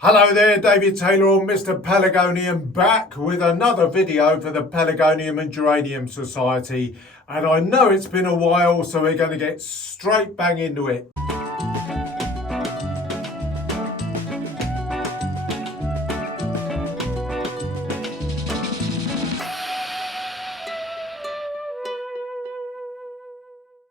Hello there, David Taylor or Mr Pelargonium back with another video for the Pelargonium and Geranium Society. And I know it's been a while, so we're going to get straight bang into it.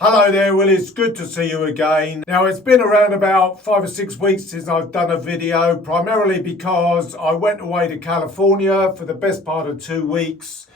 Hello there, well it's good to see you again. Now it's been around about 5 or 6 weeks since I've done a video, primarily because I went away to California for the best part of 2 weeks.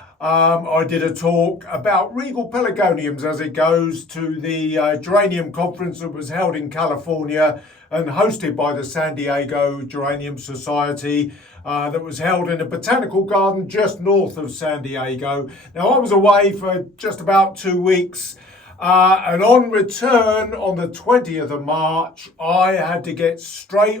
I did a talk about regal pelargoniums as it goes to the geranium conference that was held in California and hosted by the San Diego Geranium Society. That was held in a botanical garden just north of San Diego. Now I was away for just about 2 weeks. And on return on the 20th of March, I had to get straight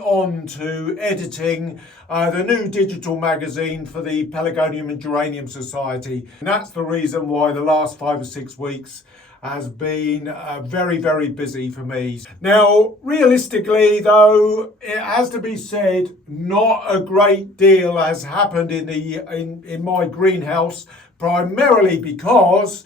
on to editing the new digital magazine for the Pelargonium and Geranium Society. And that's the reason why the last 5 or 6 weeks has been very, very busy for me. Now, realistically, though, it has to be said, not a great deal has happened in my greenhouse, primarily because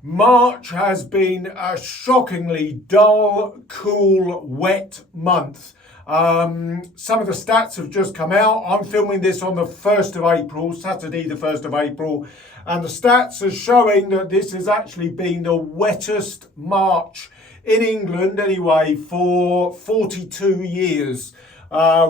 March has been a shockingly dull, cool, wet month. Some of the stats have just come out. I'm filming this on the 1st of April, Saturday the 1st of April, and the stats are showing that this has actually been the wettest March in England anyway for 42 years.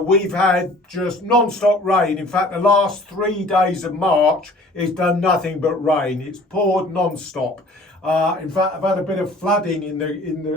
We've had just non-stop rain. In fact, the last 3 days of March, it's done nothing but rain. It's poured non-stop. In fact, I've had a bit of flooding in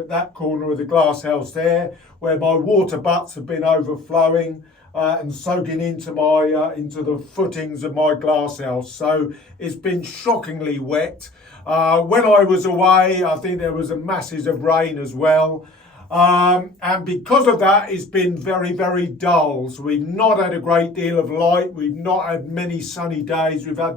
that corner of the glass house there, where my water butts have been overflowing and soaking into the footings of my glass house. So it's been shockingly wet. When I was away, I think there was a masses of rain as well. And because of that, it's been very, very dull. So we've not had a great deal of light. We've not had many sunny days. We've had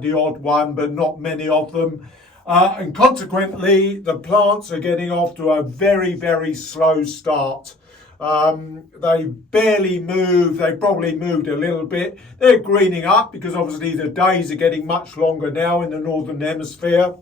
the odd one, but not many of them. And consequently, the plants are getting off to a very, very slow start. They barely move. They probably moved a little bit. They're greening up because obviously the days are getting much longer now in the Northern Hemisphere.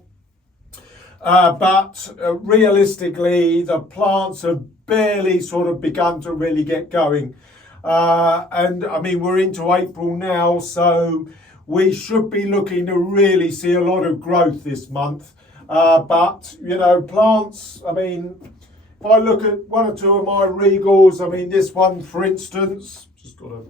But realistically, the plants have barely sort of begun to really get going. And I mean, we're into April now, so we should be looking to really see a lot of growth this month. But, you know, plants, I mean, if I look at one or two of my regals, I mean, this one, for instance, just got a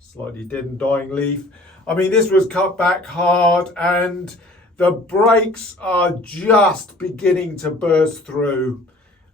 slightly dead and dying leaf. I mean, this was cut back hard and the breaks are just beginning to burst through.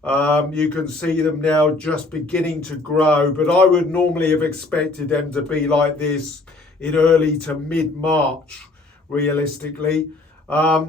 You can see them now just beginning to grow, but I would normally have expected them to be like this in early to mid-March, realistically. I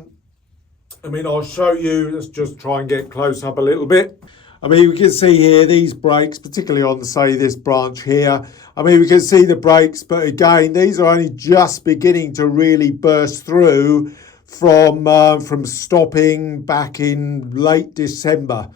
mean, I'll show you, let's just try and get close up a little bit. I mean, we can see here these breaks, particularly on, say, this branch here. I mean, we can see the breaks, but again, these are only just beginning to really burst through from stopping back in late December.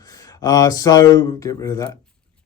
So get rid of that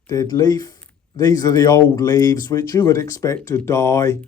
dead leaf. These are the old leaves, which you would expect to die.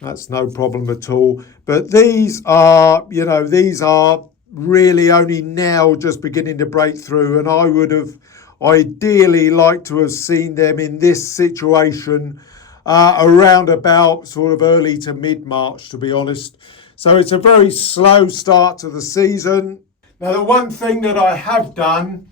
That's no problem at all. But these are, you know, these are really only now just beginning to break through. And I would have ideally liked to have seen them in this situation around about sort of early to mid-March, to be honest. So it's a very slow start to the season. Now, the one thing that I have done,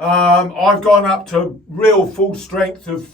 I've gone up to real full strength of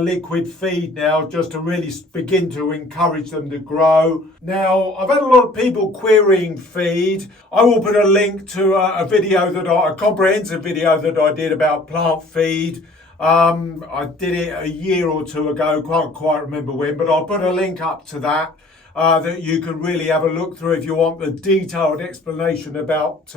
liquid feed now, just to really begin to encourage them to grow. Now, I've had a lot of people querying feed. I will put a link to a comprehensive video that I did about plant feed. I did it a year or two ago, can't quite remember when, but I'll put a link up to that. That you can really have a look through if you want the detailed explanation about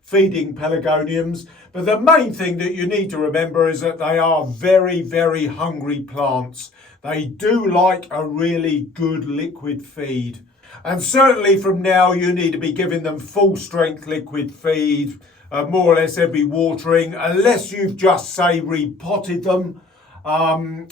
feeding pelargoniums. But the main thing that you need to remember is that they are very, very hungry plants. They do like a really good liquid feed. And certainly from now, you need to be giving them full strength liquid feed, more or less every watering, unless you've just, say, repotted them.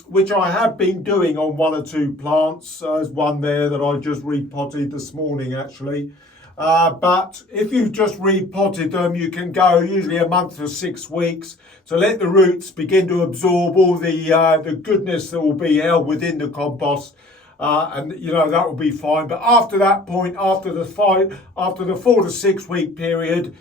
which I have been doing on one or two plants. There's one there that I just repotted this morning actually. But if you've just repotted them, you can go usually a month to 6 weeks to let the roots begin to absorb all the goodness that will be held within the compost. And you know that will be fine. But after that point, after the 4 to 6 week period,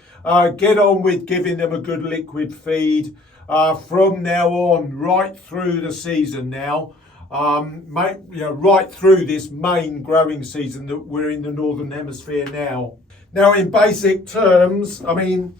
get on with giving them a good liquid feed from now on, right through the season now. Right through this main growing season that we're in the Northern Hemisphere now. Now, in basic terms, I mean,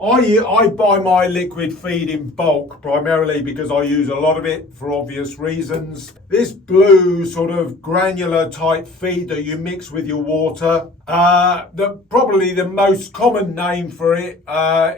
I buy my liquid feed in bulk primarily because I use a lot of it for obvious reasons. This blue sort of granular type feed that you mix with your water, probably the most common name for it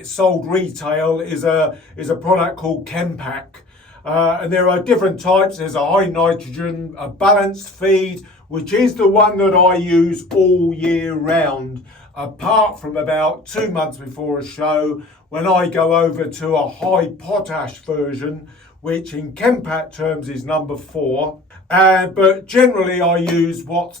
sold retail is a product called Chempac. And there are different types. There's a high nitrogen, a balanced feed, which is the one that I use all year round, apart from about 2 months before a show when I go over to a high potash version, which in Chempac terms is number 4. But generally I use what's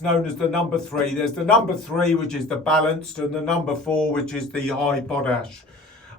known as the number 3. There's the number 3, which is the balanced, and the number 4, which is the high potash.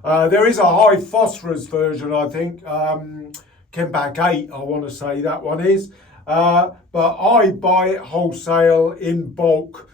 There is a high phosphorus version, I think. Chempac 8, I want to say that one is. But I buy it wholesale in bulk.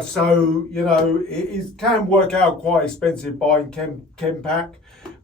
So, you know, it can work out quite expensive buying Chempac.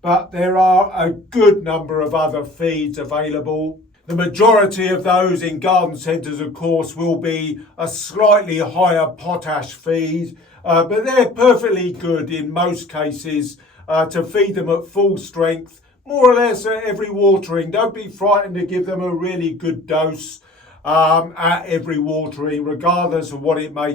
But there are a good number of other feeds available. The majority of those in garden centres, of course, will be a slightly higher potash feed. But they're perfectly good in most cases to feed them at full strength, more or less at every watering. Don't be frightened to give them a really good dose at every watering, regardless of what it may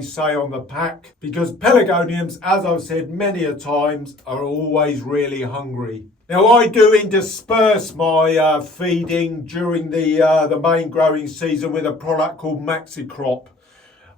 say on the pack, because Pelargoniums, as I've said many a times, are always really hungry. Now I do intersperse my feeding during the main growing season with a product called Maxicrop.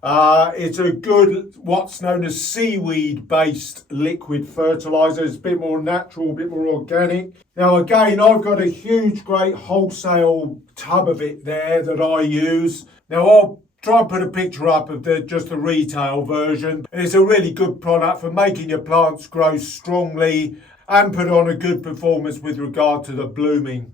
It's a good, what's known as seaweed-based liquid fertiliser. It's a bit more natural, a bit more organic. Now again, I've got a huge, great wholesale tub of it there that I use. Now I'll try and put a picture up of just the retail version. It's a really good product for making your plants grow strongly and put on a good performance with regard to the blooming.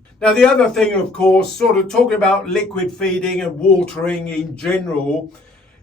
Now the other thing, of course, sort of talking about liquid feeding and watering in general,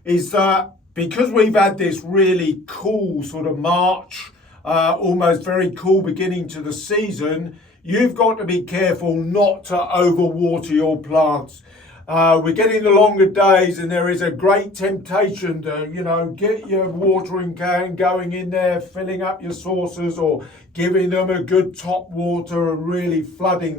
is that because we've had this really cool sort of March, almost very cool beginning to the season, you've got to be careful not to overwater your plants. We're getting the longer days and there is a great temptation to, you know, get your watering can going in there, filling up your saucers or giving them a good top water and really flooding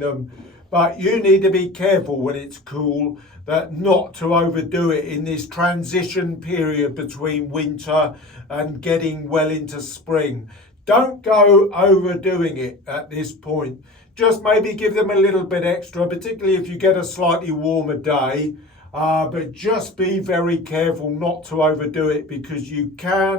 them. But you need to be careful when it's cool that not to overdo it in this transition period between winter and getting well into spring. Don't go overdoing it at this point. Just maybe give them a little bit extra, particularly if you get a slightly warmer day. But just be very careful not to overdo it because you can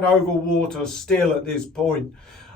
overwater still at this point.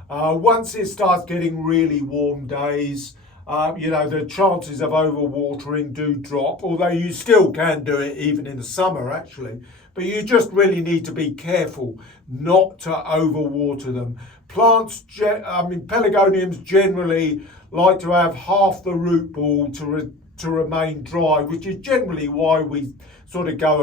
Once it starts getting really warm days, the chances of overwatering do drop, although you still can do it even in the summer actually. But you just really need to be careful not to overwater them. Pelargoniums generally like to have half the root ball to remain dry, which is generally why we sort of go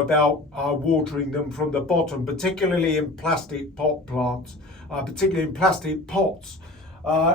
about watering them from the bottom, particularly in plastic pot plants, particularly in plastic pots.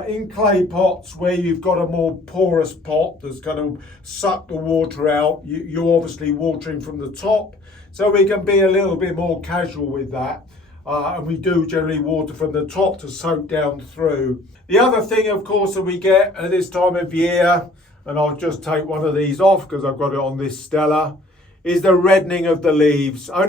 In clay pots where you've got a more porous pot that's going to suck the water out, you're obviously watering from the top, so we can be a little bit more casual with that. And we do generally water from the top to soak down through. The other thing, of course, that we get at this time of year, and I'll just take one of these off because I've got it on this Stella, is the reddening of the leaves. I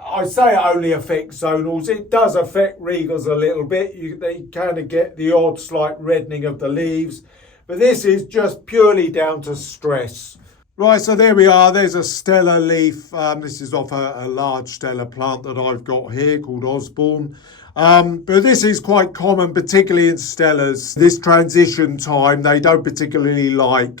say it only affects zonals. It does affect regals a little bit. They kind of get the odd slight reddening of the leaves. But this is just purely down to stress. Right, so there we are. There's a Stella leaf. This is off a large Stella plant that I've got here called Osborne. But this is quite common, particularly in Stellas. This transition time they don't particularly like.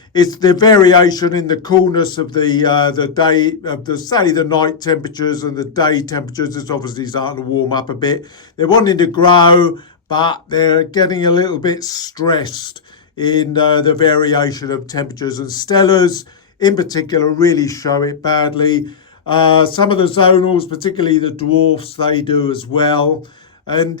It's the variation in the coolness of the day, of the say the night temperatures and the day temperatures. It's obviously starting to warm up a bit. They're wanting to grow, but they're getting a little bit stressed in the variation of temperatures. And Stellas, in particular, really show it badly. Some of the zonals, particularly the dwarfs, they do as well. And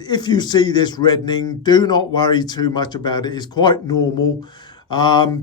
if you see this reddening, do not worry too much about it. It's quite normal.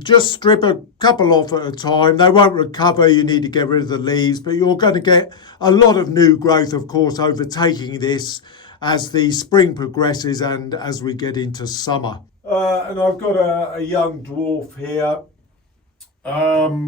Just strip a couple off at a time. They won't recover. You need to get rid of the leaves, but you're going to get a lot of new growth, of course, overtaking this as the spring progresses and as we get into summer. And I've got a young dwarf here,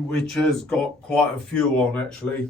which has got quite a few on actually.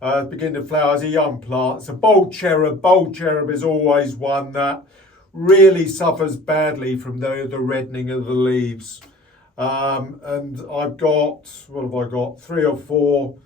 Beginning to flower as a young plant. It's a bold cherub. Bold cherub is always one that really suffers badly from the reddening of the leaves. And I've got, what have I got? 3 or 4,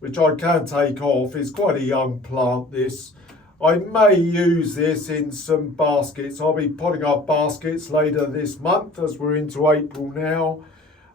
which I can take off. It's quite a young plant, this. I may use this in some baskets. I'll be potting up baskets later this month as we're into April now.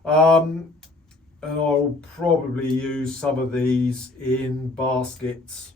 And I'll probably use some of these in baskets.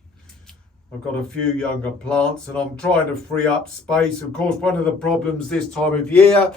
I've got a few younger plants and I'm trying to free up space. Of course, one of the problems this time of year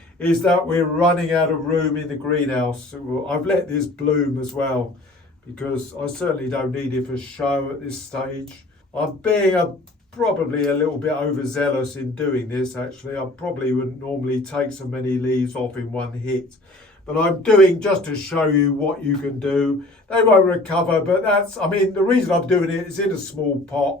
is that we're running out of room in the greenhouse. I've let this bloom as well because I certainly don't need it for show at this stage. I'm being probably a little bit overzealous in doing this actually. I probably wouldn't normally take so many leaves off in one hit. But I'm doing just to show you what you can do. They won't recover, but the reason I'm doing it is in a small pot.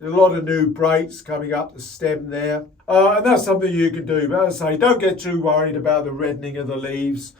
There's a lot of new breaks coming up the stem there. And that's something you can do. But as I say, don't get too worried about the reddening of the leaves.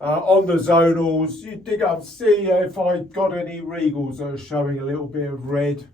On the zonals, you dig up, see if I've got any regals that are showing a little bit of red.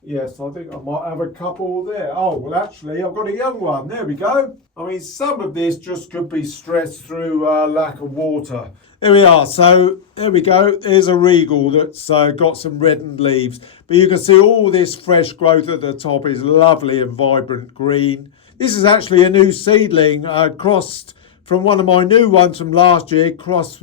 Yes, I think I might have a couple there. Oh, well, actually, I've got a young one. There we go. I mean, some of this just could be stressed through lack of water. There we are. So, there we go. There's a regal that's got some reddened leaves. But you can see all this fresh growth at the top is lovely and vibrant green. This is actually a new seedling crossed from one of my new ones from last year, crossed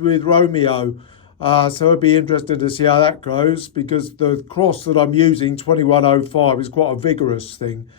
with Romeo. So it'd be interesting to see how that grows because the cross that I'm using, 2105, is quite a vigorous thing.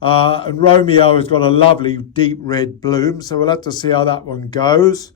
And Romeo has got a lovely deep red bloom, so we'll have to see how that one goes.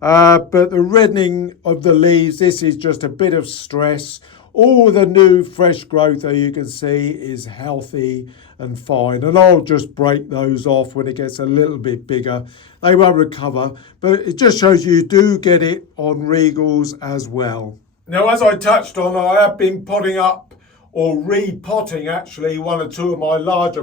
But the reddening of the leaves, this is just a bit of stress. All the new fresh growth that you can see is healthy and fine. And I'll just break those off when it gets a little bit bigger. They won't recover, but it just shows you do get it on regals as well. Now, as I touched on, I have been potting up or repotting actually 1 or 2 of my larger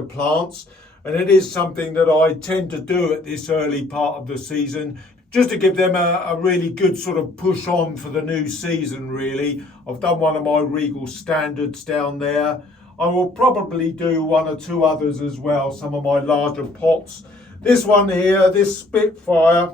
plants. And it is something that I tend to do at this early part of the season, just to give them a really good sort of push on for the new season, really. I've done one of my Regal Standards down there. I will probably do 1 or 2 others as well, some of my larger pots. This one here, this Spitfire,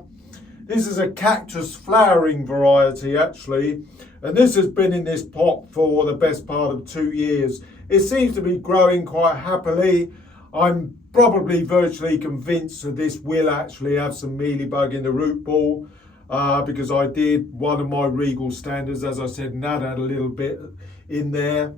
this is a cactus flowering variety actually. And this has been in this pot for the best part of 2 years. It seems to be growing quite happily. I'm probably virtually convinced that this will actually have some mealybug in the root ball because I did one of my Regal Standards, as I said, and that had a little bit in there.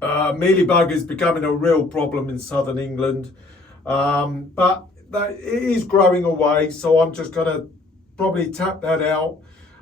Mealybug is becoming a real problem in southern England, but it is growing away, so I'm just going to probably tap that out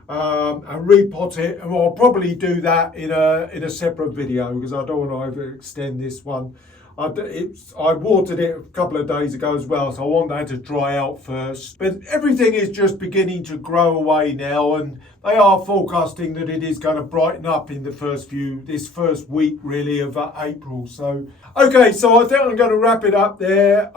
and repot it, and I'll probably do that in a separate video because I don't want to overextend this one. I watered it a couple of days ago as well, so I want that to dry out first. But everything is just beginning to grow away now, and they are forecasting that it is going to brighten up in this first week really of April. So, okay, so I think I'm going to wrap it up there.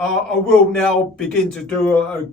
I will now begin to do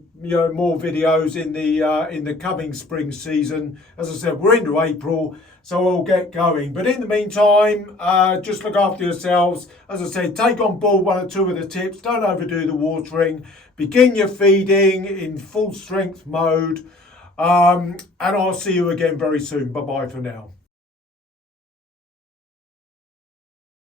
more videos in the coming spring season. As I said, we're into April, so we'll get going. But in the meantime, just look after yourselves. As I said, take on board 1 or 2 of the tips. Don't overdo the watering. Begin your feeding in full strength mode. And I'll see you again very soon. Bye-bye for now.